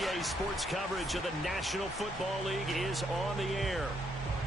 EA Sports coverage of the National Football League is on the air.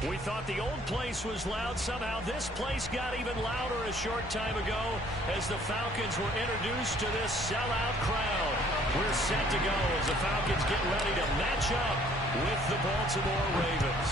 We thought the old place was loud. Somehow this place got even louder a short time ago as the Falcons were introduced to this sellout crowd. We're set to go as the Falcons get ready to match up with the Baltimore Ravens.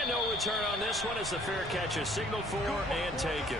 And no return on this one as the fair catch is signaled for and taken.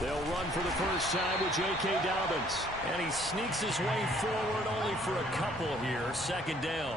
They'll run for the first time with J.K. Dobbins. And he sneaks his way forward only for a couple here. Second down.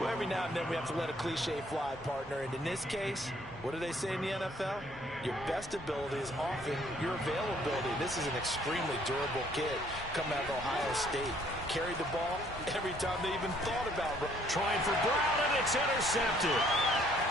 Well, every now and then we have to let a cliche fly, partner. And in this case, what do they say in the NFL? Your best ability is often your availability. This is an extremely durable kid coming out of Ohio State. Carried the ball every time they even thought about it. Trying for Brown, and it's intercepted.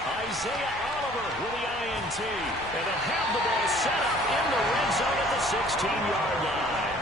Isaiah Oliver with the INT. And they'll have the ball set up in the red zone at the 16-yard line.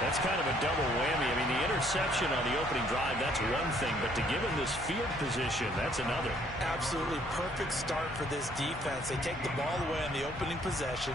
That's kind of a double whammy. I mean, the interception on the opening drive, that's one thing. But to give him this field position, that's another. Absolutely perfect start for this defense. They take the ball away on the opening possession.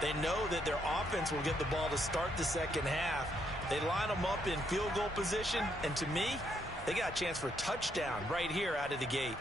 They know that their offense will get the ball to start the second half. They line them up in field goal position. And to me, they got a chance for a touchdown right here out of the gate.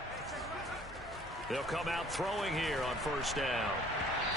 They'll come out throwing here on first down.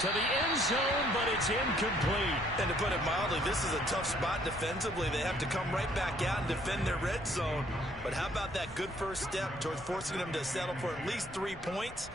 To the end zone, but it's incomplete. And to put it mildly, this is a tough spot defensively. They have to come right back out and defend their red zone. But how about that good first step towards forcing them to settle for at least 3 points?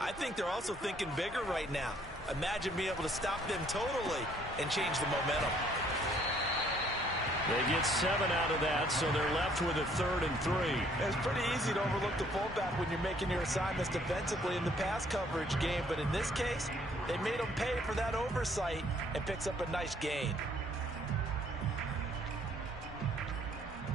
I think they're also thinking bigger right now. Imagine being able to stop them totally and change the momentum. They get 7 out of that, so they're left with a 3rd and 3. It's pretty easy to overlook the fullback when you're making your assignments defensively in the pass coverage game. But in this case, they made him pay for that oversight and picks up a nice gain.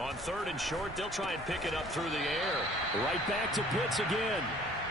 On 3rd and short, they'll try and pick it up through the air. Right back to Pitts again.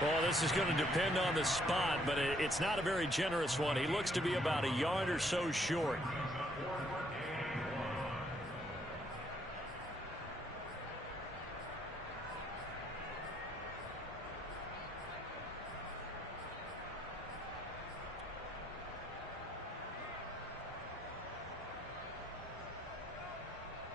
Well, this is going to depend on the spot, but it's not a very generous one. He looks to be about a yard or so short.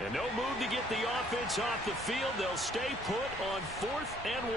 And no move to get the offense off the field. They'll stay put on 4th and 1.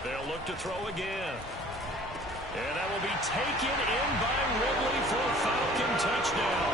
They'll look to throw again. And that will be taken in by Ridley for a Falcon touchdown.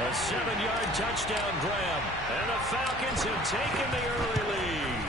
A 7-yard touchdown grab. And the Falcons have taken the early lead.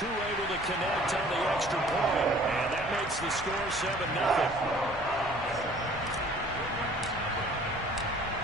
Koo able to connect on the extra point. And that makes the score 7-0.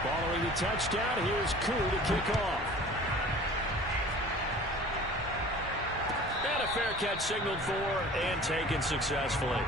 Following the touchdown, here's Koo to kick off. And a fair catch signaled for and taken successfully.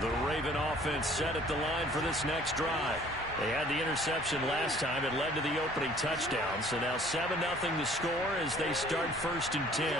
The Raven offense set at the line for this next drive. They had the interception last time. It led to the opening touchdown. So now 7-0 to score as they start 1st and 10.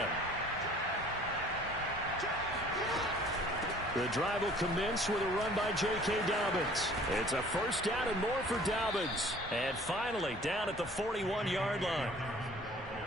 The drive will commence with a run by J.K. Dobbins. It's a first down and more for Dobbins. And finally down at the 41-yard line.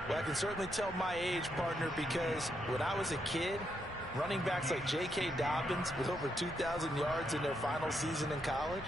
Well, I can certainly tell my age, partner, because when I was a kid, running backs like J.K. Dobbins with over 2,000 yards in their final season in college,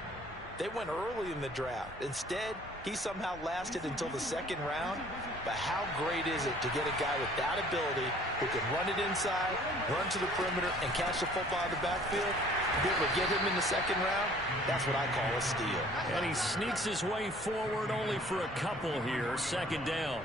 They went early in the draft. Instead, he somehow lasted until the second round. But how great is it to get a guy with that ability who can run it inside, run to the perimeter, and catch the football in the backfield? To be able to get him in the second round, that's what I call a steal. And he sneaks his way forward only for a couple here. Second down.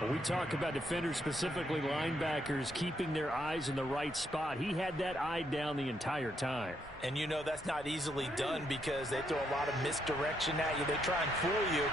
When we talk about defenders, specifically linebackers, keeping their eyes in the right spot, he had that eye down the entire time. And you know that's not easily done because they throw a lot of misdirection at you. They try and fool you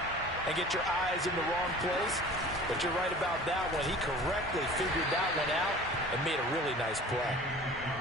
and get your eyes in the wrong place. But you're right about that one. He correctly figured that one out and made a really nice play.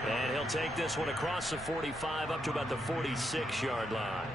And he'll take this one across the 45 up to about the 46-yard line.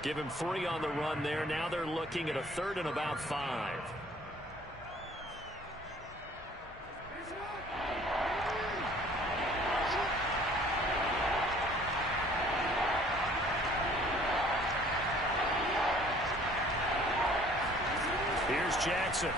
Give him 3 on the run there. Now they're looking at a 3rd and about 5. Here's Jackson.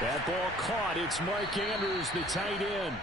That ball caught. It's Mark Andrews, the tight end.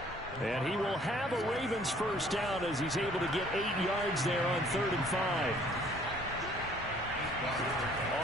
And he will have a Ravens first down as he's able to get 8 yards there on 3rd and 5.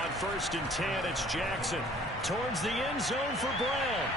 On 1st and 10, it's Jackson. Towards the end zone for Brown.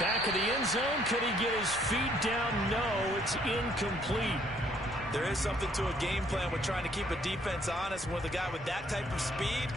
Back of the end zone. Could he get his feet down? No, it's incomplete. There is something to a game plan with trying to keep a defense honest. With a guy with that type of speed,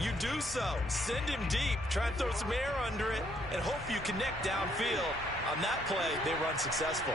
you do so. Send him deep. Try and throw some air under it and hope you connect downfield. On that play, they run successful.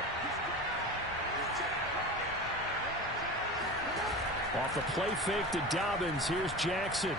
Off the play fake to Dobbins. Here's Jackson.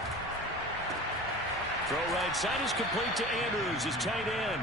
Throw right side is complete to Andrews, his tight end.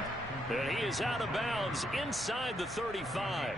And he is out of bounds inside the 35.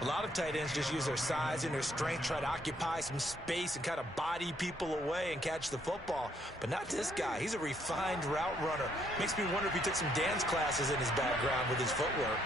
A lot of tight ends just use their size and their strength, try to occupy some space and kind of body people away and catch the football. But not this guy. He's a refined route runner. Makes me wonder if he took some dance classes in his background with his footwork.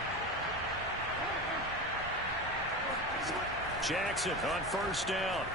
Jackson on 1st down.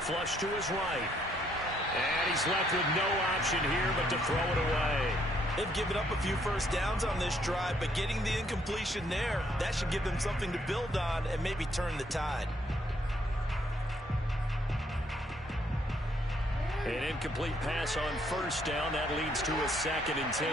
Flush to his right. And he's left with no option here but to throw it away. They've given up a few first downs on this drive, but getting the incompletion there, that should give them something to build on and maybe turn the tide. An incomplete pass on 1st down. That leads to a 2nd and 10.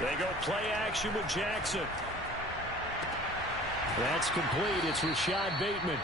They go play action with Jackson. That's complete. It's Rashad Bateman.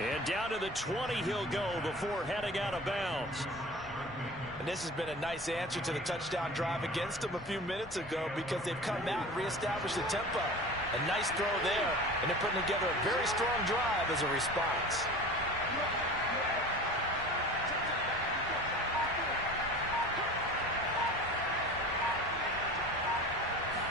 And down to the 20 he'll go before heading out of bounds. And this has been a nice answer to the touchdown drive against them a few minutes ago because they've come out and reestablished the tempo. A nice throw there, and they're putting together a very strong drive as a response.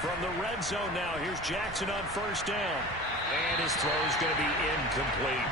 From the red zone now, here's Jackson on 1st down. And his throw is going to be incomplete.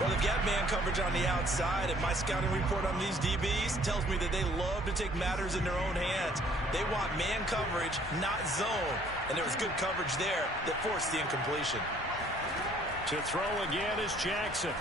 Well, they've got man coverage on the outside, and my scouting report on these DBs tells me that they love to take matters in their own hands. They want man coverage, not zone. And there was good coverage there that forced the incompletion. To throw again is Jackson.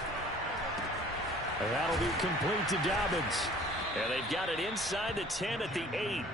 And that'll be complete to Dobbins. And they've got it inside the 10 at the 8.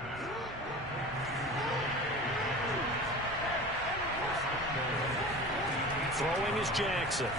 Throwing is Jackson.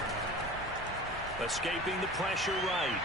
Escaping the pressure right.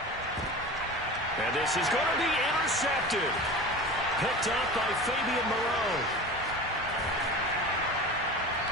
And this is going to be intercepted. Picked up by Fabian Moreau.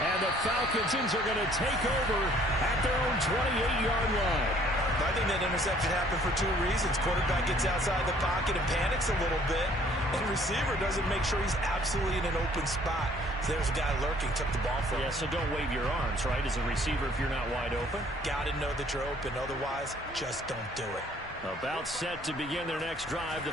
And the Falcons are going to take over at their own 28-yard line. I think that interception happened for 2 reasons. Quarterback gets outside the pocket and panics a little bit. And receiver doesn't make sure he's absolutely in an open spot. So there's a guy lurking, took the ball from him. Yeah, so don't wave your arms, right, as a receiver if you're not wide open. Got to know that you're open. Otherwise, just don't do it. About set to begin their next drive. The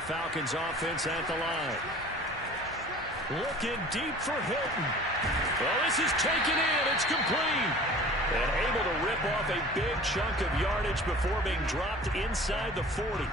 Falcons offense at the line. Looking deep for Hilton. Well, this is taken in. It's complete. And able to rip off a big chunk of yardage before being dropped inside the 40.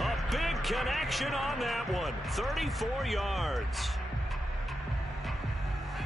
A big connection on that one. 34 yards.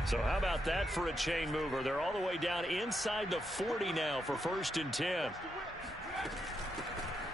So how about that for a chain mover? They're all the way down inside the 40 now for 1st and 10.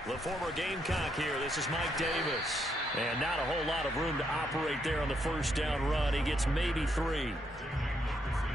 The former Gamecock here. This is Mike Davis. And not a whole lot of room to operate there on the first down run. He gets maybe 3.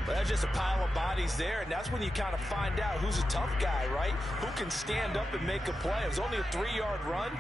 But that's just a pile of bodies there, and that's when you kind of find out who's a tough guy, right? Who can stand up and make a play. It was only a 3-yard run,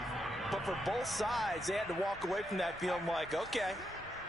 but for both sides, they had to walk away from that feeling like, okay,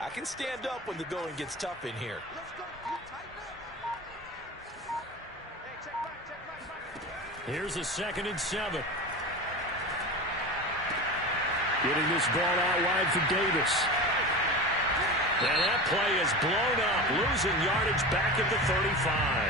I can stand up when the going gets tough in here. Here's a 2nd and 7. Getting this ball out wide for Davis. And that play is blown up, losing yardage back at the 35.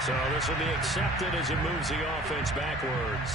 So this will be accepted as it moves the offense backwards.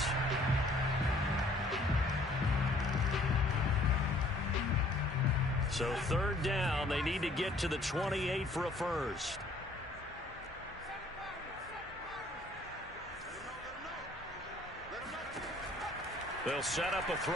So 3rd down, they need to get to the 28 for a first. They'll set up a throw.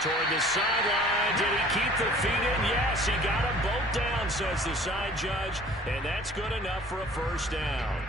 Toward the sideline. Did he keep the feet in? Yes, he got them both down, says the side judge. And that's good enough for a first down.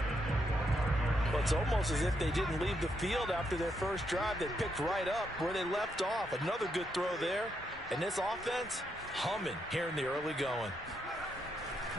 Well, it's almost as if they didn't leave the field after their first drive. They picked right up where they left off. Another good throw there. And this offense, humming here in the early going.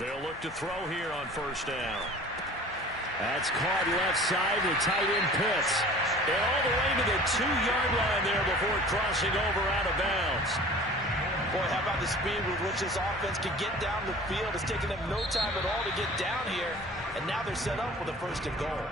They'll look to throw here on first down. That's caught left side to tight end Pitts. And all the way to the 2-yard line there before crossing over out of bounds. Boy, how about the speed with which this offense can get down the field? It's taken them no time at all to get down here. And now they're set up with a 1st and goal.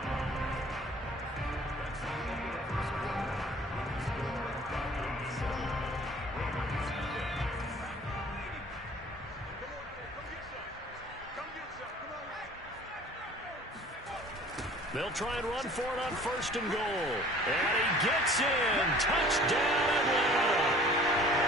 They'll try and run for it on 1st and goal. And he gets in. Touchdown, Atlanta.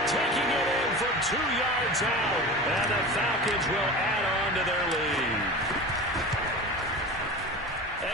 Taking it in from 2 yards out. And the Falcons will add on to their lead.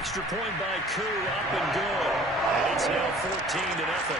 Extra point by Koo, up and good. And it's now 14-0.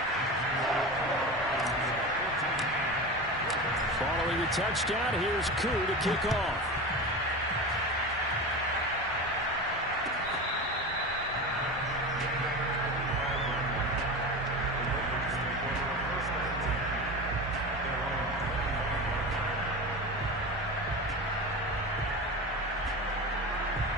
Following the touchdown, here's Koo to kick off.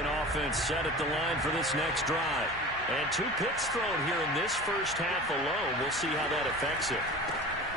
Offense set at the line for this next drive. And 2 picks thrown here in this first half alone. We'll see how that affects it.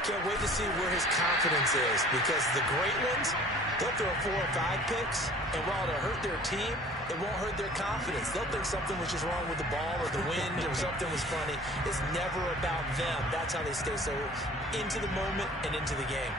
Can't wait to see where his confidence is, because the great ones, they'll throw 4 or 5 picks, and while it'll hurt their team, it won't hurt their confidence. They'll think something was just wrong with the ball or the wind or something was funny. It's never about them. That's how they stay so into the moment and into the game.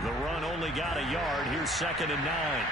The run only got a yard. Here's 2nd and 9.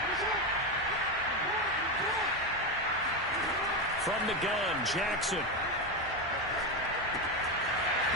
From the gun, Jackson.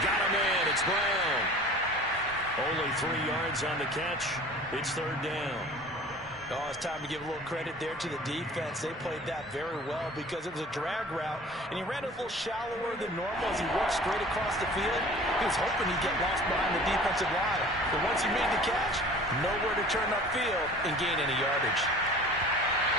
Got him in. It's Brown. Only 3 yards on the catch. It's 3rd down. Oh, it's time to give a little credit there to the defense. They played that very well because it was a drag route, and he ran a little shallower than normal as he worked straight across the field. He was hoping he'd get lost behind the defensive line, but once he made the catch, nowhere to turn upfield and gain any yardage.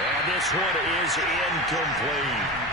And this one is incomplete.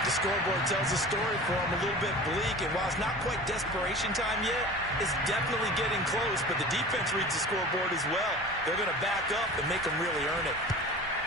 The scoreboard tells the story for him, a little bit bleak, and while it's not quite desperation time yet, it's definitely getting close, but the defense reads the scoreboard as well. They're going to back up and make them really earn it.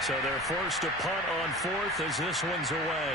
So they're forced to punt on 4th as this one's away.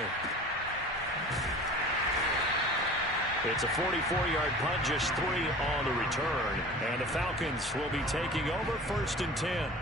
It's a 44-yard punt, just 3 on the return, and the Falcons will be taking over 1st and 10.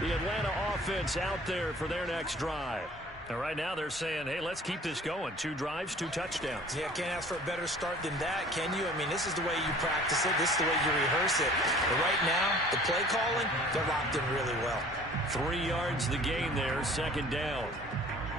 The Atlanta offense out there for their next drive. And right now they're saying, hey, let's keep this going. 2 drives, 2 touchdowns. Yeah, can't ask for a better start than that, can you? I mean, this is the way you practice it. This is the way you rehearse it. But right now, the play calling, they're locked in really well. 3 yards the gain there, 2nd down.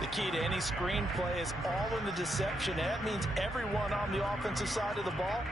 The key to any screen play is all in the deception. That means everyone on the offensive side of the ball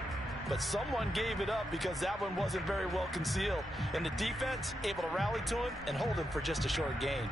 but someone gave it up because that one wasn't very well concealed. And the defense able to rally to him and hold him for just a short gain.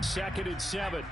2nd and 7.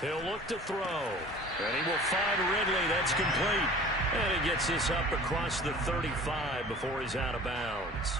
He'll look to throw. And he will find Ridley. That's complete. And he gets this up across the 35 before he's out of bounds.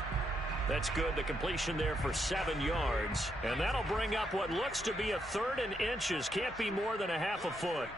That's good. The completion there for 7 yards. And that'll bring up what looks to be a 3rd and inches. Can't be more than a half a foot.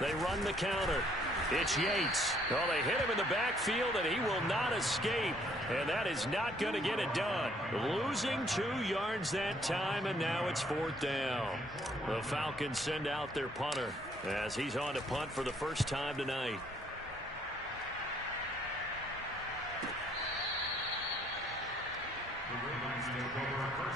They run the counter. It's Yates. Oh, they hit him in the backfield, and he will not escape. And that is not going to get it done. Losing 2 yards that time, and now it's 4th down. The Falcons send out their punter as he's on to punt for the first time tonight.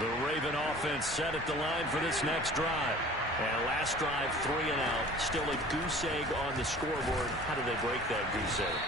The Raven offense set at the line for this next drive. And last drive, 3 and out. Still a goose egg on the scoreboard. How do they break that goose egg?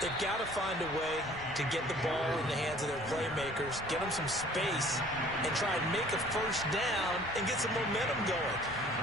They've got to find a way to get the ball in the hands of their playmakers, get them some space, and try and make a first down and get some momentum going.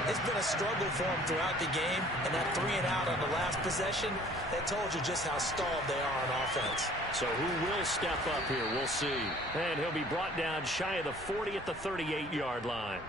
It's been a struggle for them throughout the game, and that 3 and out on the last possession, that told you just how stalled they are on offense. So who will step up here? We'll see. And he'll be brought down shy of the 40 at the 38-yard line.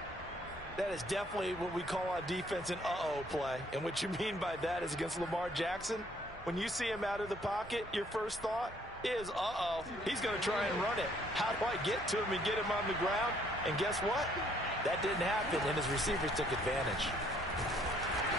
That is definitely what we call on defense an uh-oh play. And what you mean by that is against Lamar Jackson, when you see him out of the pocket, your first thought is, uh-oh, he's going to try and run it. How do I get to him and get him on the ground? And guess what? That didn't happen, and his receivers took advantage.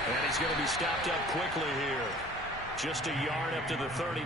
And he's going to be stopped up quickly here. Just a yard up to the 39.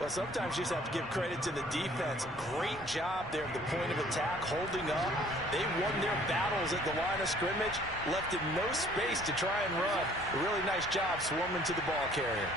Well, sometimes you just have to give credit to the defense. Great job there at the point of attack, holding up. They won their battles at the line of scrimmage, left him no space to try and run. A really nice job swarming to the ball carrier.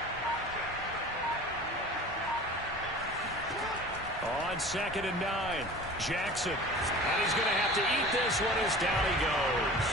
On 2nd and 9, Jackson. And he's going to have to eat this one as down he goes.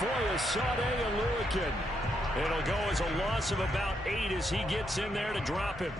For Sade Aluakin. It'll go as a loss of about 8 as he gets in there to drop him.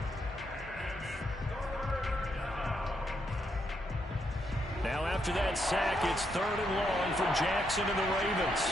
Now after that sack, it's 3rd and long for Jackson and the Ravens.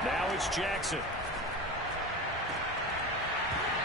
Now it's Jackson.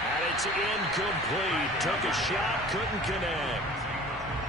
And it's incomplete. Took a shot, couldn't connect.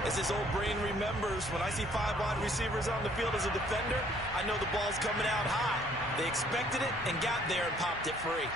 As his old brain remembers, when I see 5 wide receivers on the field as a defender, I know the ball's coming out high. They expected it and got there and popped it free.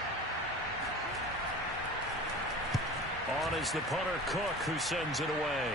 On is the punter, Cook, who sends it away.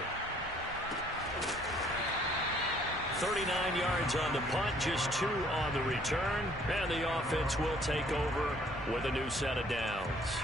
39 yards on the punt, just 2 on the return, and the offense will take over with a new set of downs.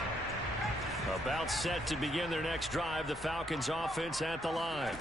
About set to begin their next drive, the Falcons offense at the line.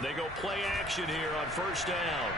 They go play action here on 1st down.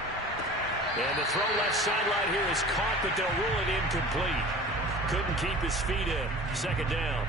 And the throw left sideline here is caught, but they'll rule it incomplete. Couldn't keep his feet in. 2nd down.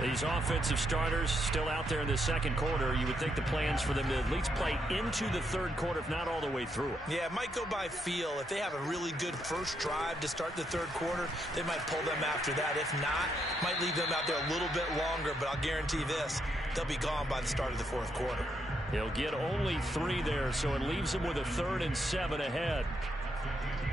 These offensive starters still out there in the 2nd quarter. You would think the plans for them to at least play into the 3rd quarter, if not all the way through it. Yeah, it might go by feel. If they have a really good first drive to start the 3rd quarter, they might pull them after that. If not, might leave them out there a little bit longer, but I'll guarantee this, they'll be gone by the start of the 4th quarter. He'll get only 3 there, so it leaves him with a 3rd and 7 ahead.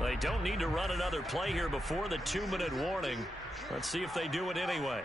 They don't need to run another play here before the 2-minute warning. Let's see if they do it anyway.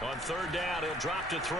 On 3rd down, he'll drop to throw.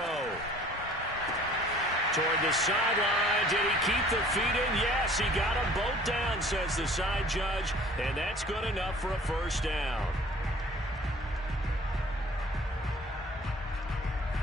Toward the sideline. Did he keep the feet in? Yes, he got them both down, says the side judge. And that's good enough for a 1st down.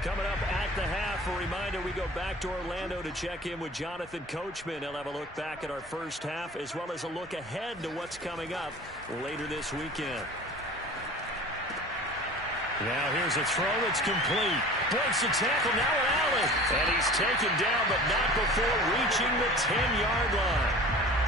Coming up at the half, a reminder, we go back to Orlando to check in with Jonathan Coachman. He'll have a look back at our first half as well as a look ahead to what's coming up later this weekend. Now here's a throw that's complete. Breaks the tackle, now Allen. And he's taken down, but not before reaching the 10-yard line.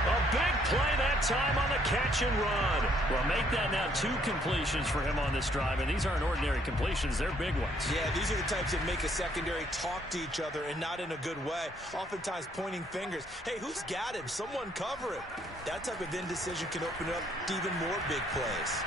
A big play that time on the catch and run. Well, make that now 2 completions for him on this drive, and these aren't ordinary completions. They're big ones. Yeah, these are the types that make a secondary talk to each other and not in a good way. Oftentimes pointing fingers. Hey, who's got him? Someone cover it. That type of indecision can open up to even more big plays.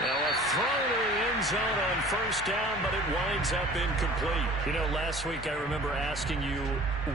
Now a throw to the end zone on first down, but it winds up incomplete. You know, last week I remember asking you,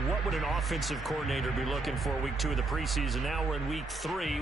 what would an offensive coordinator be looking for week 2 of the preseason? Now we're in week 3.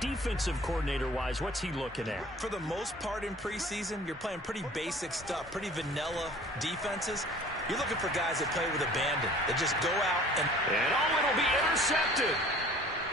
Defensive coordinator-wise, what's he looking at? For the most part in preseason, you're playing pretty basic stuff, pretty vanilla defenses. You're looking for guys that play with abandon, that just go out and... And oh, it'll be intercepted.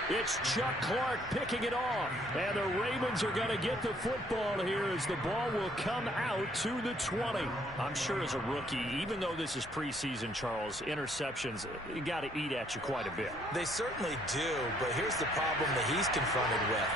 It's Chuck Clark picking it off. And the Ravens are going to get the football here as the ball will come out to the 20. I'm sure as a rookie, even though this is preseason, Charles, interceptions, you got to eat at you quite a bit. They certainly do, but here's the problem that he's confronted with.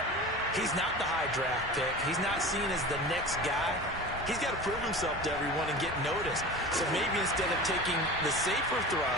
He's not the high draft pick. He's not seen as the next guy. He's got to prove himself to everyone and get noticed. So maybe instead of taking the safer throw,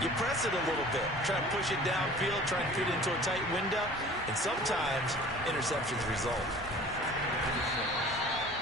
you press it a little bit. Try and push it downfield, try and fit it into a tight window. And sometimes interceptions result.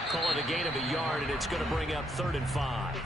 Call it a gain of a yard, and it's going to bring up 3rd and 5.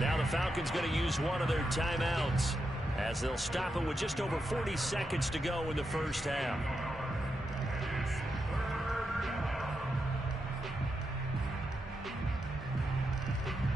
Now the Falcons going to use one of their timeouts as they'll stop it with just over 40 seconds to go in the first half.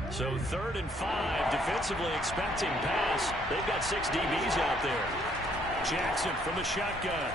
So 3rd and 5, defensively expecting pass. They've got 6 DBs out there. Jackson from the shotgun.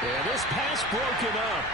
And this pass broken up.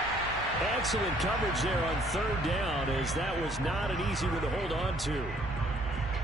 Excellent coverage there on 3rd down, as that was not an easy one to hold on to.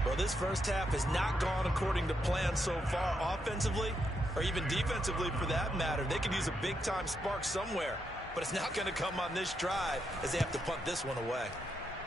Well, this first half has not gone according to plan so far offensively, or even defensively for that matter. They could use a big-time spark somewhere, but it's not going to come on this drive as they have to punt this one away.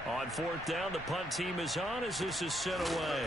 On 4th down, the punt team is on as this is sent away.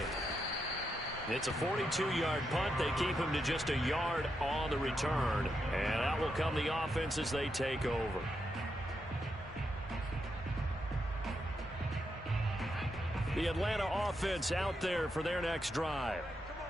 It's a 42-yard punt. They keep him to just a yard on the return. And out will come the offense as they take over. The Atlanta offense out there for their next drive.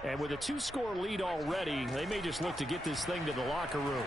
And with a 2-score lead already, they may just look to get this thing to the locker room.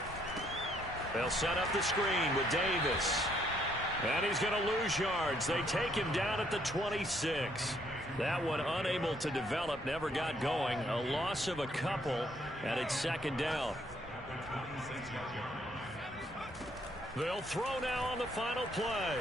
They'll set up the screen with Davis. And he's going to lose yards. They take him down at the 26. That one unable to develop, never got going. A loss of a couple, and it's 2nd down. They'll throw now on the final play.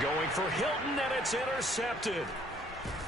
Going for Hilton, and it's intercepted.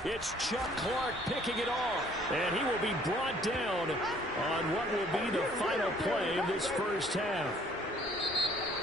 It's Chuck Clark picking it off, and he will be brought down on what will be the final play of this first half.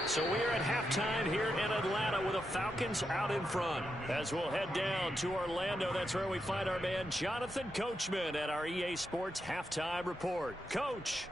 So we're at halftime here in Atlanta with the Falcons out in front. As we'll head down to Orlando, that's where we find our man Jonathan Coachman at our EA Sports Halftime Report. Coach.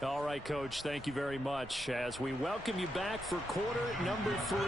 All right, Coach, thank you very much as we welcome you back for quarter number 3.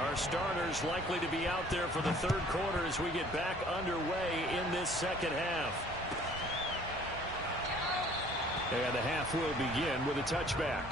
Our starters likely to be out there for the 3rd quarter as we get back underway in this second half. And the half will begin with a touchback.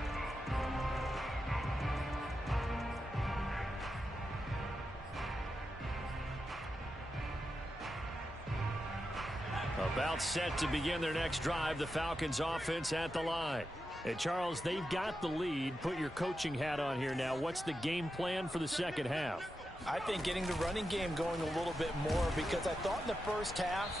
About set to begin their next drive, the Falcons offense at the line. Hey, Charles, they've got the lead. Put your coaching hat on here now. What's the game plan for the second half? I think getting the running game going a little bit more, because I thought in the first half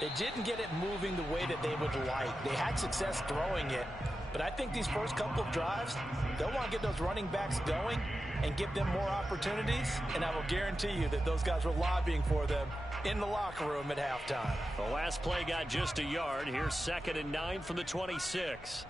they didn't get it moving the way that they would like. They had success throwing it, but I think these first couple of drives, they'll want to get those running backs going and give them more opportunities, and I will guarantee you that those guys were lobbying for them in the locker room at halftime. The last play got just a yard. Here's 2nd and 9 from the 26.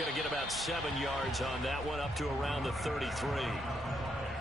going to get about 7 yards on that one, up to around the 33.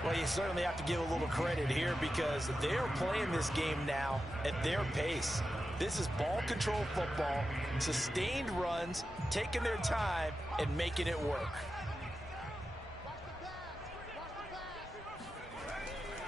Well, you certainly have to give a little credit here because they're playing this game now at their pace. This is ball control football, sustained runs, taking their time, and making it work.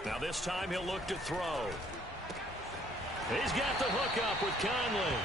Now this time he'll look to throw. He's got the hook up with Conley.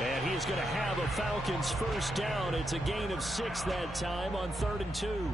And he's going to have a Falcons first down. It's a gain of 6 that time on 3rd and 2.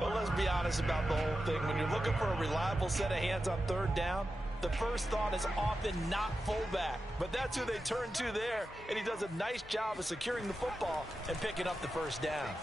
Well, let's be honest about the whole thing. When you're looking for a reliable set of hands on 3rd down, the first thought is often not fullback. But that's who they turn to there, and he does a nice job of securing the football and picking up the first down.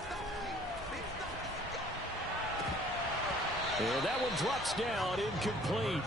And that one drops down, incomplete.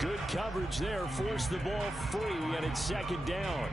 Good coverage there, forced the ball free, and it's 2nd down.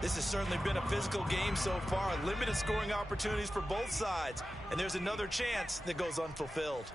This has certainly been a physical game so far. Limited scoring opportunities for both sides. And there's another chance that goes unfulfilled.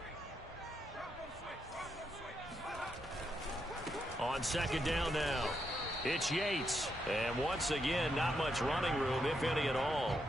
On 2nd down now, it's Yates. And once again, not much running room, if any at all.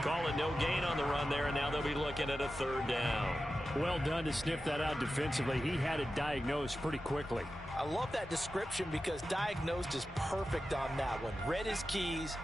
Calling no gain on the run there, and now they'll be looking at a 3rd down. Well done to sniff that out defensively. He had it diagnosed pretty quickly. I love that description because diagnosed is perfect on that one. Read his keys,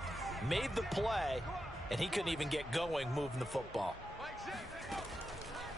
made the play, and he couldn't even get going moving the football.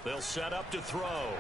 They'll set up to throw.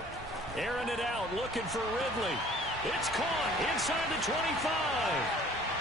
Airing it out, looking for Ridley. It's caught inside the 25.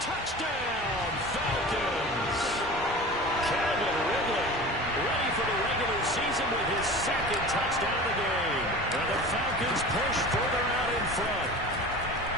Touchdown, Falcons. Calvin Ridley ready for the regular season with his 2nd touchdown of the game. And the Falcons push further out in front.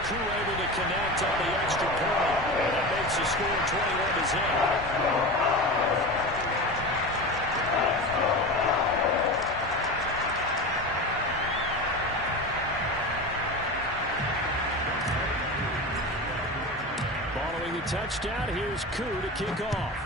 Crew able to connect on the extra point. And that makes the score 21-0. Following the touchdown, here's Koo to kick off.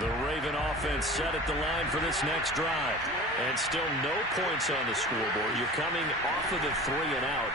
The Raven offense set at the line for this next drive. And still no points on the scoreboard. You're coming off of the 3 and out.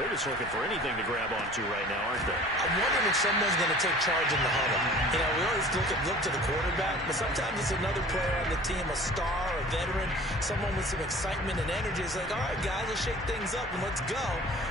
They're just looking for anything to grab onto right now, aren't they? I'm wondering if someone's going to take charge in the huddle. You know, we always look to the quarterback, but sometimes it's another player on the team, a star, a veteran, someone with some excitement and energy. It's like, all right, guys, let's shake things up and let's go,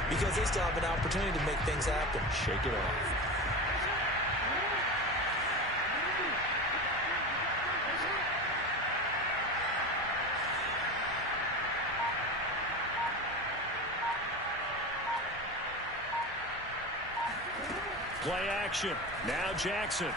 because they still have an opportunity to make things happen. Shake it off. Play action. Now Jackson.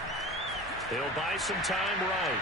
He'll buy some time right.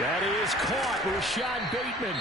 That is caught. Rashad Bateman.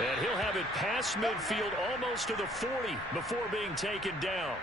And he'll have it past midfield almost to the 40 before being taken down.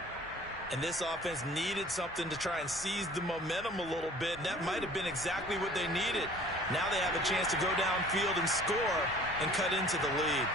And this offense needed something to try and seize the momentum a little bit, and that might have been exactly what they needed. Now they have a chance to go downfield and score and cut into the lead.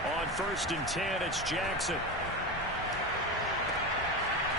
On 1st and 10, it's Jackson.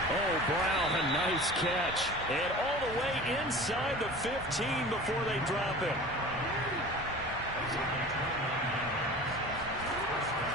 Oh, Brown, a nice catch. And all the way inside the 15 before they drop him.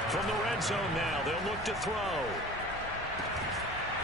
From the red zone now, they'll look to throw.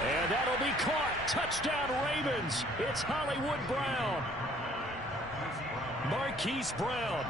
And that'll be caught. Touchdown, Ravens. It's Hollywood Brown. Marquise Brown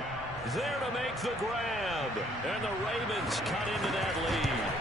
there to make the grab. And the Ravens cut into that lead.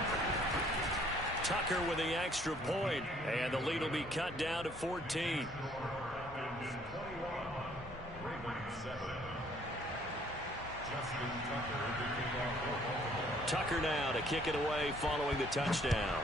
Tucker with the extra point, and the lead will be cut down to 14. Tucker now to kick it away following the touchdown.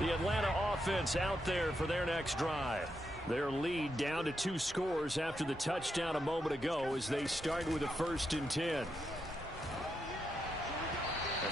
The Atlanta offense out there for their next drive. Their lead down to 2 scores after the touchdown a moment ago as they start with a 1st and 10.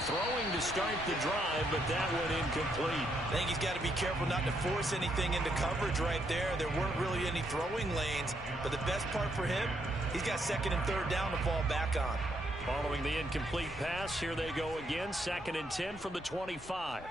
Throwing to start the drive, but that one incomplete. I think he's got to be careful not to force anything into coverage right there. There weren't really any throwing lanes, but the best part for him, he's got 2nd and 3rd down to fall back on. Following the incomplete pass, here they go again, 2nd and 10 from the 25.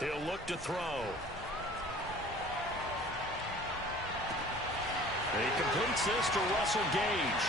He'll look to throw. He completes this to Russell Gage.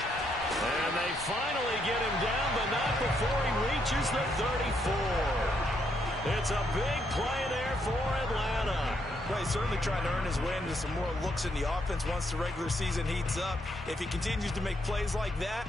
And they finally get him down, but not before he reaches the 34. It's a big play there for Atlanta. Well, he's certainly trying to earn his way into some more looks in the offense once the regular season heats up. If he continues to make plays like that,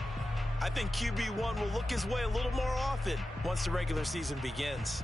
I think QB1 will look his way a little more often once the regular season begins.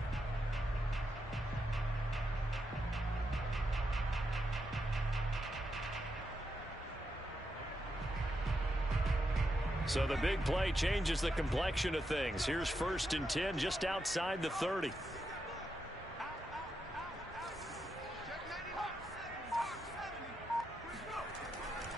So the big play changes the complexion of things. Here's 1st and 10 just outside the 30.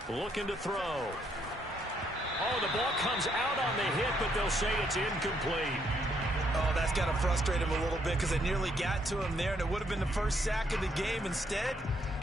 Looking to throw. Oh, the ball comes out on the hit, but they'll say it's incomplete. Oh, that's got to frustrate him a little bit because they nearly got to him there, and it would have been the first sack of the game. Instead,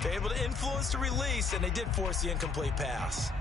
they're able to influence the release, and they did force the incomplete pass.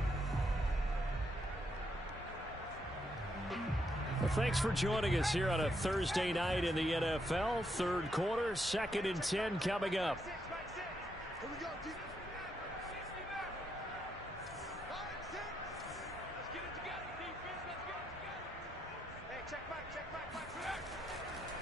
Well, thanks for joining us here on a Thursday night in the NFL. 3rd quarter, 2nd and 10 coming up.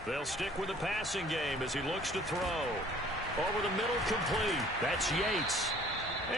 They'll stick with the passing game as he looks to throw. Over the middle, complete. That's Yates.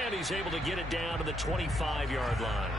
And he's able to get it down to the 25-yard line.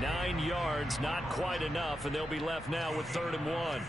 9 yards, not quite enough, and they'll be left now with 3rd and 1.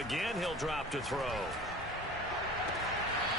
Again, he'll drop to throw.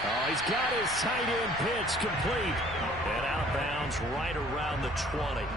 Oh, he's got his tight end pitch complete. And outbounds right around the 20.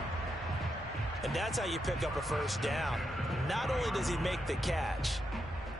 And that's how you pick up a 1st down. Not only does he make the catch,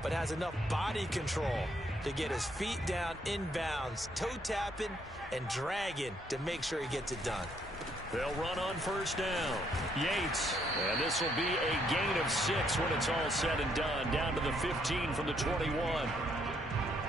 but has enough body control to get his feet down inbounds, toe tapping and dragging to make sure he gets it done. They'll run on 1st down. Yates. And this will be a gain of 6 when it's all said and done. Down to the 15 from the 21.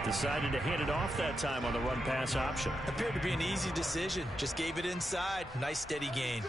Decided to hand it off that time on the run-pass option. Appeared to be an easy decision. Just gave it inside. Nice steady gain.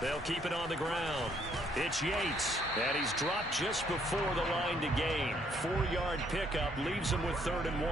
They'll keep it on the ground. It's Yates, and he's dropped just before the line to gain. 4-yard pickup leaves him with 3rd and 1.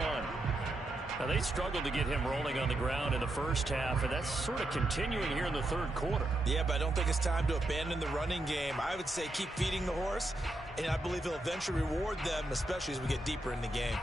Now, they struggled to get him rolling on the ground in the first half, and that's sort of continuing here in the 3rd quarter. Yeah, but I don't think it's time to abandon the running game. I would say keep feeding the horse, and I believe he'll eventually reward them, especially as we get deeper in the game.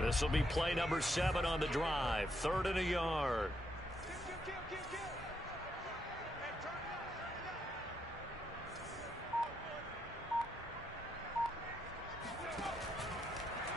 This will be play number 7 on the drive. 3rd and a yard.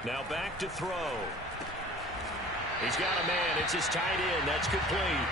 Now back to throw. He's got a man. It's his tight end. That's complete.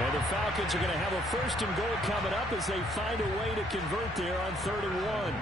And the Falcons are going to have a 1st and goal coming up as they find a way to convert there on 3rd and 1.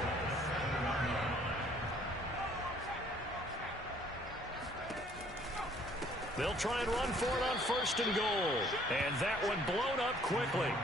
They'll try and run for it on 1st and goal. And that one blown up quickly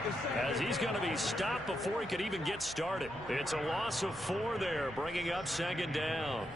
as he's going to be stopped before he could even get started. It's a loss of 4 there, bringing up 2nd down.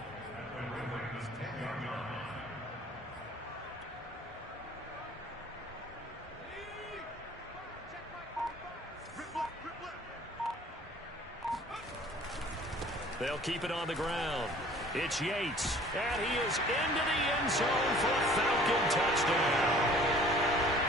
They'll keep it on the ground. It's Yates, and he is into the end zone for a Falcon touchdown.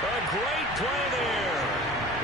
A great play there.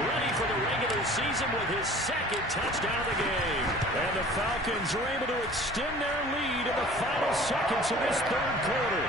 Ready for the regular season with his 2nd touchdown of the game. And the Falcons are able to extend their lead in the final seconds of this 3rd quarter.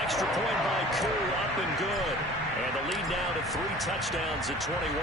Extra point by Koo, up and good. And the lead now to 3 touchdowns at 21.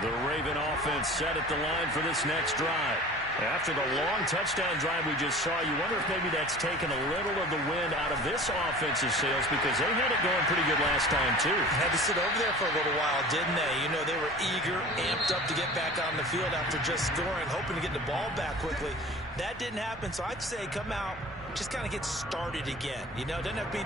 The Raven offense set at the line for this next drive. After the long touchdown drive we just saw, you wonder if maybe that's taken a little of the wind out of this offense's sails because they had it going pretty good last time, too. Had to sit over there for a little while, didn't they? You know, they were eager, amped up to get back on the field after just scoring, hoping to get the ball back quickly. That didn't happen, so I'd say come out, just kind of get started again. You know, doesn't have to be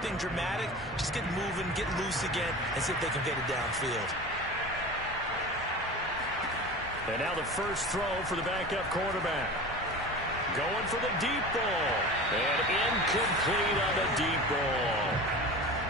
anything dramatic. Just get moving, get loose again, and see if they can get it downfield. And now the first throw for the backup quarterback. Going for the deep ball. And incomplete on the deep ball.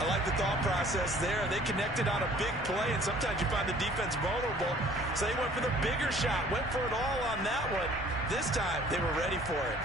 I like the thought process there. They connected on a big play, and sometimes you find the defense vulnerable. So they went for the bigger shot, went for it all on that one. This time, they were ready for it.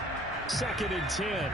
2nd and 10.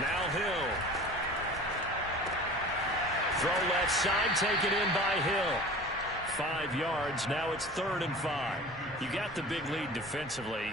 Now Hill. Throw left side, taken in by Hill. 5 yards. Now it's 3rd and 5. You got the big lead defensively.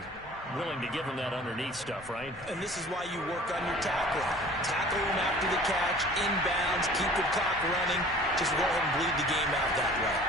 Willing to give them that underneath stuff, right? And this is why you work on your tackling. Tackle them after the catch, inbounds, keep the clock running. Just go ahead and bleed the game out that way.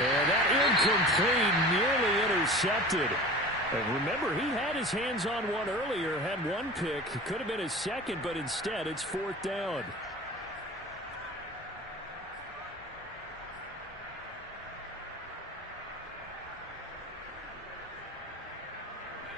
And that incomplete, nearly intercepted. Remember, he had his hands on one earlier, had one pick. Could have been his second, but instead it's 4th down.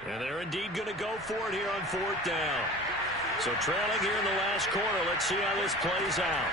And they're indeed going to go for it here on 4th down. So trailing here in the last quarter, let's see how this plays out.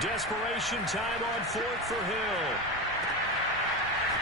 Desperation time on 4th for Hill.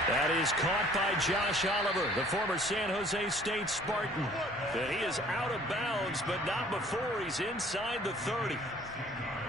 That is caught by Josh Oliver, the former San Jose State Spartan. And he is out of bounds, but not before he's inside the 30.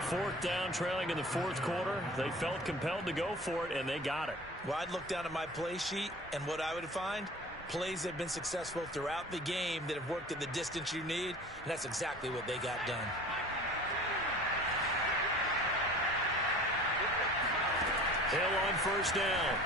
4th down, trailing in the 4th quarter. They felt compelled to go for it, and they got it. Well, I'd look down at my play sheet, and what I would find, plays that have been successful throughout the game that have worked at the distance you need, and that's exactly what they got done. Hill on 1st down.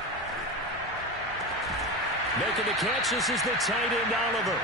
Making the catch, this is the tight end Oliver.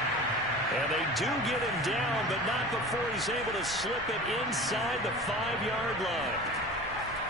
And they do get him down, but not before he's able to slip it inside the 5-yard line.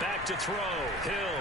Back to throw, Hill.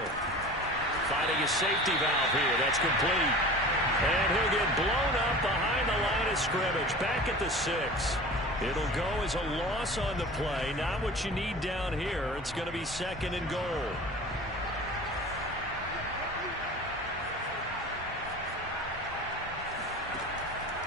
Finding a safety valve here, that's complete. And he'll get blown up behind the line of scrimmage, back at the 6. It'll go as a loss on the play, not what you need down here. It's going to be 2nd and goal.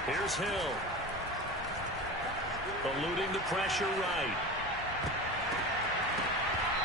Here's Hill. Eluding the pressure right.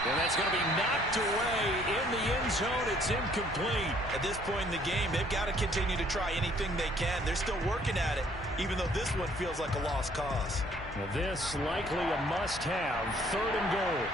And that's going to be knocked away in the end zone. It's incomplete. At this point in the game, they've got to continue to try anything they can. They're still working at it, even though this one feels like a lost cause. Well, this likely a must-have. 3rd and goal.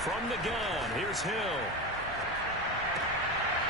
From the gun, here's Hill.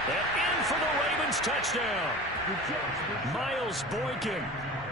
And in for the Ravens touchdown. Miles Boykin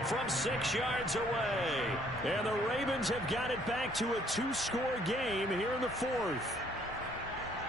from 6 yards away. And the Ravens have got it back to a 2-score game here in the 4th.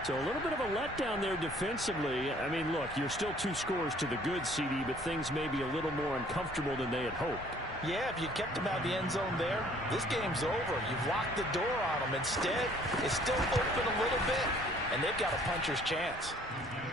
So a little bit of a letdown there defensively. I mean, look, you're still 2 scores to the good, CD, but things may be a little more uncomfortable than they had hoped. Yeah, if you kept them out of the end zone there, this game's over. You've locked the door on them. Instead, it's still open a little bit, and they've got a puncher's chance.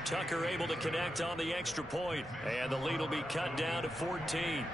Tucker able to connect on the extra point, and the lead will be cut down to 14.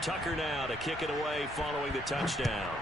Tucker now to kick it away following the touchdown.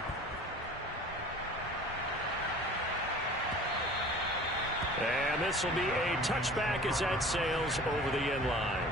And this will be a touchback as that sails over the end line.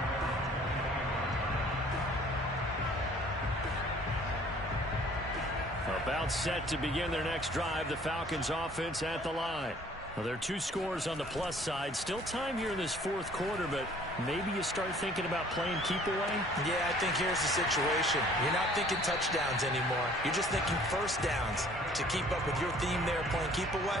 About set to begin their next drive, the Falcons offense at the line. Well, there are 2 scores on the plus side. Still time here in this 4th quarter, but maybe you start thinking about playing keep away? Yeah, I think here's the situation. You're not thinking touchdowns anymore. You're just thinking 1st downs. To keep up with your theme there, playing keep away,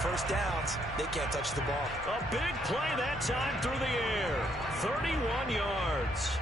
1st downs, they can't touch the ball. A big play that time through the air. 31 yards.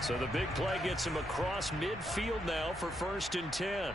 So the big play gets him across midfield now for 1st and 10.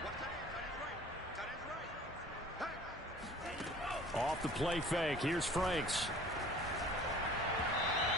Off the play fake. Here's Franks.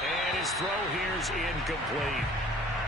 And his throw here's incomplete.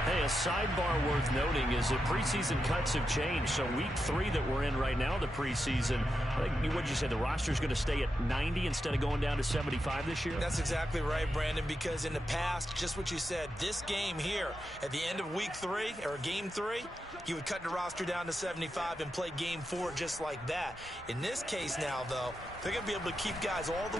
Hey, a sidebar worth noting is that preseason cuts have changed. So week 3 that we're in right now, the preseason, I think, what'd you say, the roster's going to stay at 90 instead of going down to 75 this year? That's exactly right, Brandon, because in the past, just what you said, this game here, at the end of week 3, or game 3, he would cut the roster down to 75 and play game 4 just like that. In this case now, though, they're going to be able to keep guys all the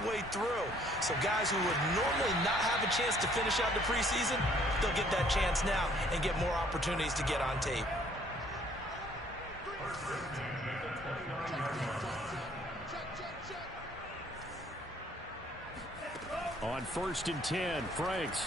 way through. So guys who would normally not have a chance to finish out the preseason, they'll get that chance now and get more opportunities to get on tape. On 1st and 10, Franks.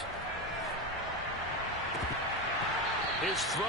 His throw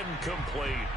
incomplete.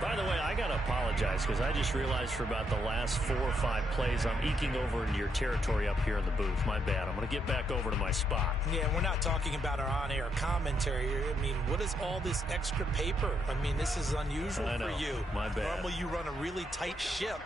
By the way, I got to apologize because I just realized for about the last 4 or 5 plays, I'm eking over into your territory up here in the booth. My bad. I'm going to get back over to my spot. Yeah, we're not talking about our on-air commentary. I mean, what is all this extra paper? I mean, this is unusual for you. My bad. Normally you run a really tight ship.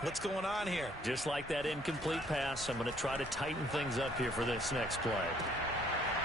What's going on here? Just like that incomplete pass, I'm going to try to tighten things up here for this next play.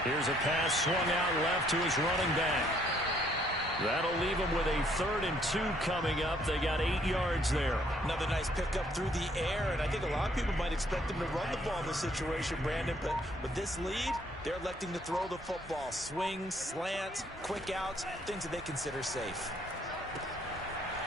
Here's a pass swung out left to his running back. That'll leave him with a 3rd and 2 coming up. They got 8 yards there. Another nice pickup through the air, and I think a lot of people might expect him to run the ball in this situation, Brandon, but with this lead, they're electing to throw the football. Swings, slants, quick outs, things that they consider safe.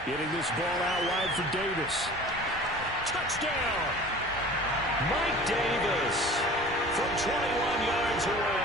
Getting this ball out wide for Davis. Touchdown! Mike Davis from 21 yards away.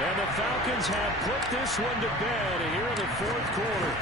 And the Falcons have put this one to bed here in the 4th quarter.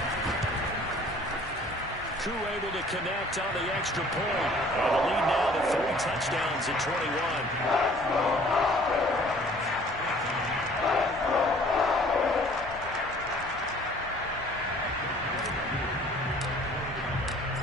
Koo able to connect on the extra point. And the lead now to 3 touchdowns at 21.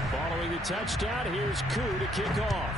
Following the touchdown, here's Koo to kick off.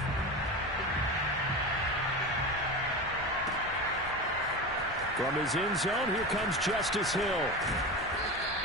From his end zone, here comes Justice Hill.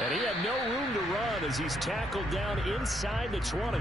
And he had no room to run as he's tackled down inside the 20.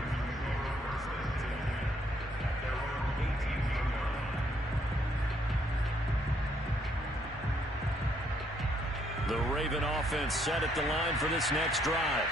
The Raven offense set at the line for this next drive.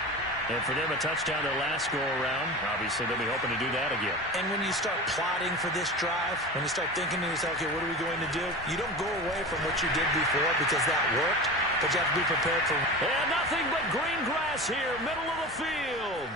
And for them, a touchdown their last go-around. Obviously, they'll be hoping to do that again. And when you start plotting for this drive, when you start thinking to yourself, okay, what are we going to do? You don't go away from what you did before because that worked, but you have to be prepared for... And nothing but green grass here, middle of the field.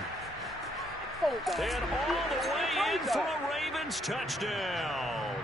And all the way in for a Ravens touchdown.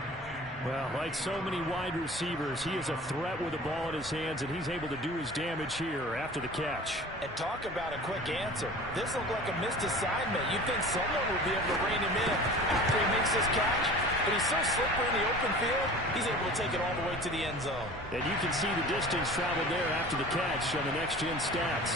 Well, like so many wide receivers, he is a threat with the ball in his hands, and he's able to do his damage here after the catch. And talk about a quick answer. This looked like a missed assignment. You'd think someone would be able to rein him in after he makes this catch, but he's so slippery in the open field, he's able to take it all the way to the end zone. And you can see the distance traveled there after the catch on the next-gen stats.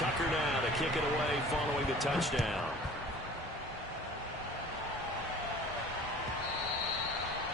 Tucker now to kick it away following the touchdown.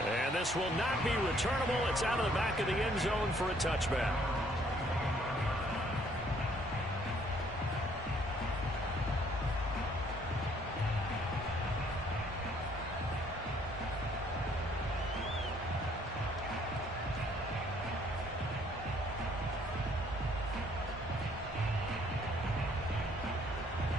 And this will not be returnable. It's out of the back of the end zone for a touchback.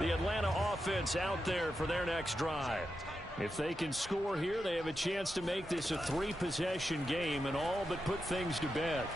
The Atlanta offense out there for their next drive. If they can score here, they have a chance to make this a 3-possession game and all but put things to bed.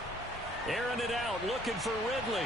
Airing it out, looking for Ridley.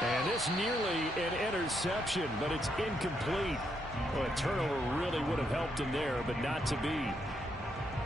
And this nearly an interception, but it's incomplete. Well, a turnover really would have helped him there, but not to be.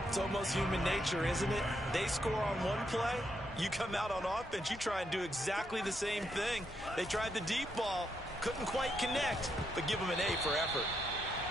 It's almost human nature, isn't it? They score on one play, you come out on offense, you try and do exactly the same thing. They tried the deep ball, couldn't quite connect, but give them an A for effort.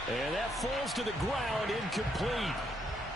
And that falls to the ground, incomplete.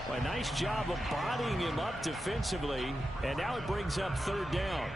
Well, a nice job of bodying him up defensively, and now it brings up 3rd down.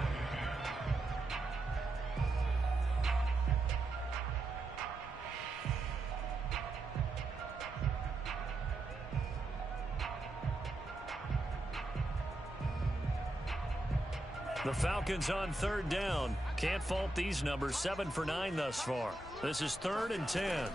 The Falcons on 3rd down. Can't fault these numbers. 7 for 9 thus far. This is 3rd and 10.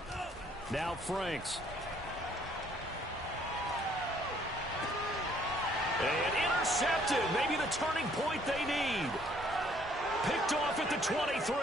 Now Franks. And intercepted. Maybe the turning point they need. Picked off at the 23.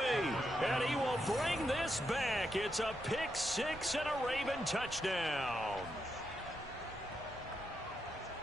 And he will bring this back. It's a pick six and a Raven touchdown.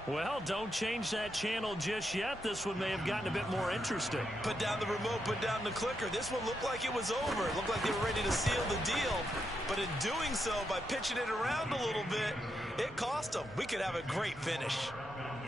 Well, don't change that channel just yet. This one may have gotten a bit more interesting. Put down the remote, put down the clicker. This one looked like it was over. It looked like they were ready to seal the deal. But in doing so, by pitching it around a little bit, it cost them. We could have a great finish.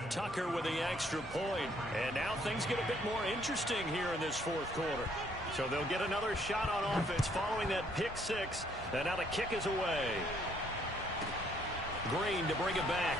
Tucker with the extra point. And now things get a bit more interesting here in this fourth quarter. So they'll get another shot on offense following that pick six. And now the kick is away. Green to bring it back.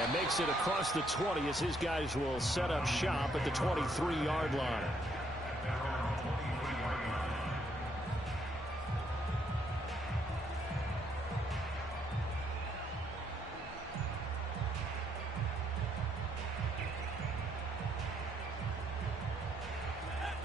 And makes it across the 20 as his guys will set up shop at the 23-yard line.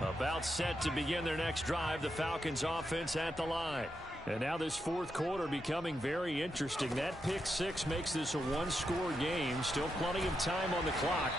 About set to begin their next drive, the Falcons offense at the line. And now this fourth quarter becoming very interesting. That pick six makes this a one-score game. Still plenty of time on the clock.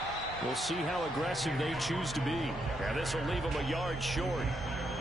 We'll see how aggressive they choose to be. Now this will leave them a yard short.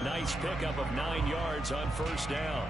Nice pickup of 9 yards on first down.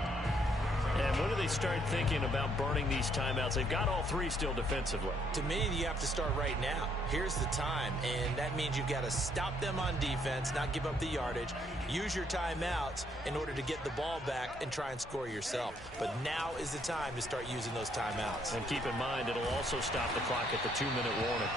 And when do they start thinking about burning these timeouts? They've got all three still defensively. To me, you have to start right now. Here's the time, and that means you've got to stop them on defense, not give up the yardage, use your timeouts in order to get the ball back and try and score yourself. But now is the time to start using those timeouts. And keep in mind, it'll also stop the clock at the 2-minute warning.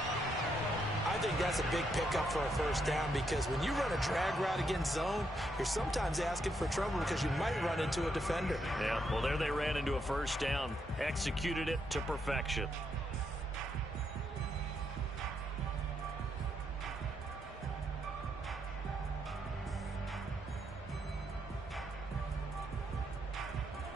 I think that's a big pickup for a first down because when you run a drag route against zone, you're sometimes asking for trouble because you might run into a defender. Yeah, well, there they ran into a first down. Executed it to perfection.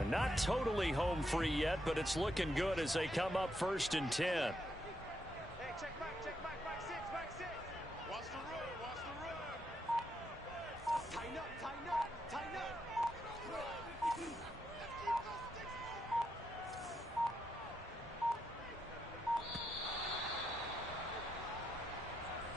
And not totally home free yet, but it's looking good as they come up 1st and 10.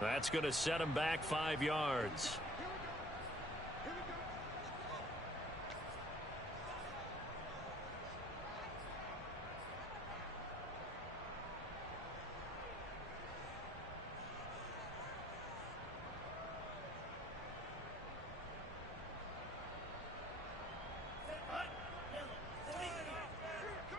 That's going to set him back 5 yards.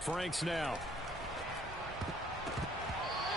Franks now.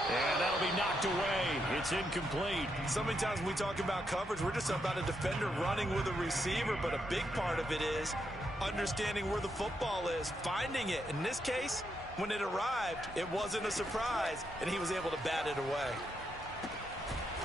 And that'll be knocked away. It's incomplete. So many times when we talk about coverage, we're just about a defender running with a receiver, but a big part of it is understanding where the football is, finding it. In this case, when it arrived, it wasn't a surprise, and he was able to bat it away.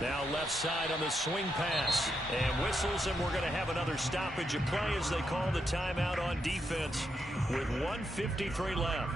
Now left side on the swing pass. And whistles, and we're going to have another stoppage of play as they call the timeout on defense with 1:53 left.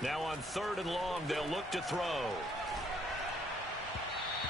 Now on 3rd and long, they'll look to throw.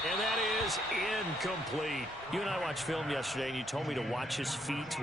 And that is incomplete. You and I watched film yesterday, and you told me to watch his feet. For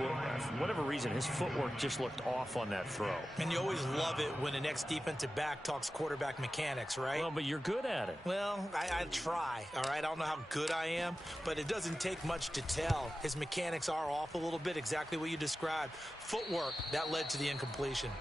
whatever reason, his footwork just looked off on that throw. And you always love it when the next defensive back talks quarterback mechanics, right? Well, but you're good at it. Well, I try, all right? I don't know how good I am, but it doesn't take much to tell. His mechanics are off a little bit, exactly what you described. Footwork, that led to the incompletion.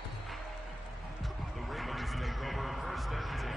The Ravens take over 1st and 10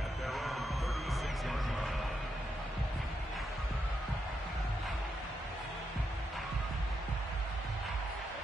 at their own 36-yard line.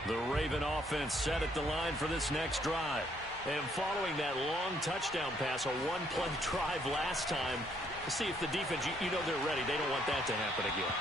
The Raven offense set at the line for this next drive. And following that long touchdown pass, a one-play drive last time, to see if the defense, you know they're ready. They don't want that to happen again.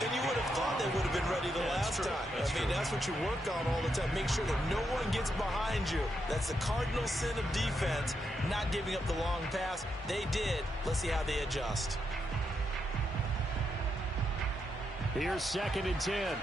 And you would have thought they would have been ready the last time. That's what you work on all the time. Make sure that no one gets behind you. That's the cardinal sin of defense, not giving up the long pass. They did. Let's see how they adjust. Here's 2nd and 10.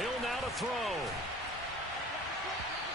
Hill now to throw.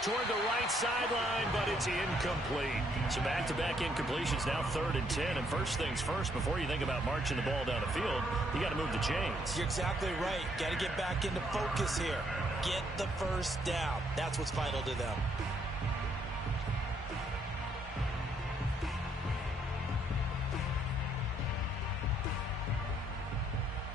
Toward the right sideline, but it's incomplete. So back-to-back incompletions, now 3rd and 10. And first things first, before you think about marching the ball down the field, you got to move the chains. You're exactly right. Got to get back into focus here. Get the first down. That's what's vital to them.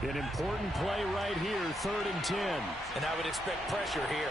An important play right here, 3rd and 10. And I would expect pressure here.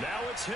Now it's Hill.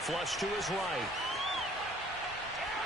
Flush to his right.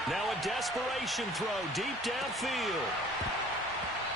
Now a desperation throw deep downfield.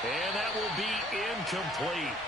And that will be incomplete.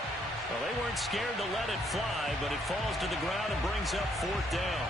Well, they weren't scared to let it fly, but it falls to the ground and brings up 4th down.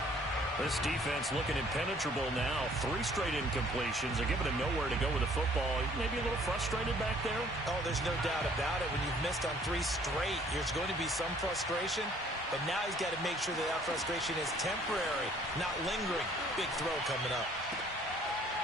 This defense looking impenetrable now. 3 straight incompletions. They're giving him nowhere to go with the football. Maybe a little frustrated back there. Oh, there's no doubt about it. When you've missed on 3 straight, there's going to be some frustration. But now he's got to make sure that frustration is temporary, not lingering. Big throw coming up.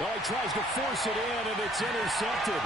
Oh, he tries to force it in, and it's intercepted.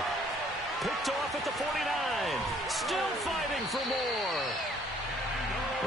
Picked off at the 49. Still fighting for more.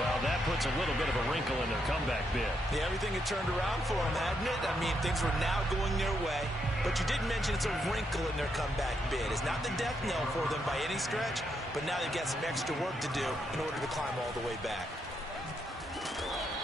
Well, that puts a little bit of a wrinkle in their comeback bid. Yeah, everything had turned around for them, hadn't it? I mean, things were now going their way. But you did mention it's a wrinkle in their comeback bid. It's not the death knell for them by any stretch, but now they've got some extra work to do in order to climb all the way back.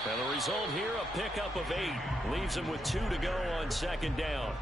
And the result here, a pickup of 8. Leaves them with 2 to go on 2nd down.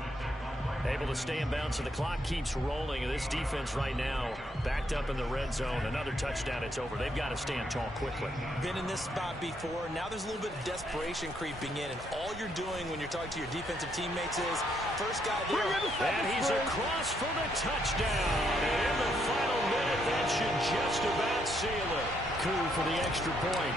Able to stay in bounds, so the clock keeps rolling. This defense right now backed up in the red zone. Another touchdown, it's over. They've got to stand tall quickly. Been in this spot before. Now there's a little bit of desperation creeping in, and all you're doing when you're talking to your defensive teammates is first guy there. And he's across for the touchdown. And in the final minute, that should just about seal it. Coup for the extra point.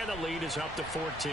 And the lead is up to 14.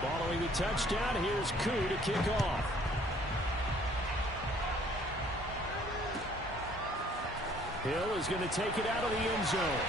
Following the touchdown, here's Koo to kick off. Hill is going to take it out of the end zone.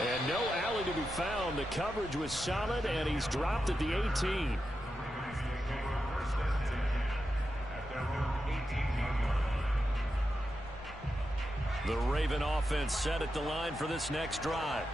And no alley to be found. The coverage was solid, and he's dropped at the 18. The Raven offense set at the line for this next drive.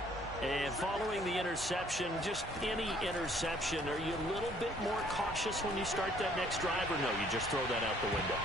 And following the interception, just any interception, are you a little bit more cautious when you start that next drive, or no, you just throw that out the window?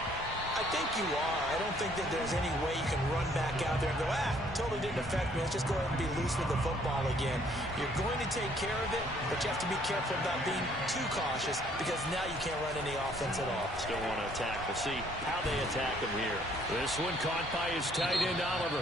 I think you are. I don't think that there's any way you can run back out there and go, totally didn't affect me. Let's just go ahead and be loose with the football again. You're going to take care of it, but you have to be careful about being too cautious because now you can't run any offense at all. Still want to attack. We'll see how they attack him here. This one caught by his tight end, Oliver.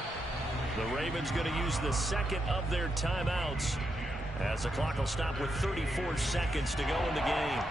The Ravens going to use the second of their timeouts as the clock will stop with 34 seconds to go in the game.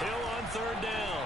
Hill on 3rd down.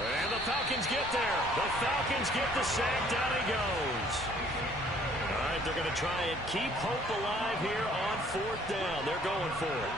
And the Falcons get there. The Falcons get the sack. Down he goes. All right, they're going to try and keep hope alive here on 4th down. They're going for it.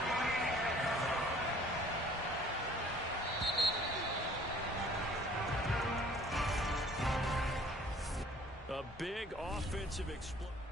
A big offensive explosion.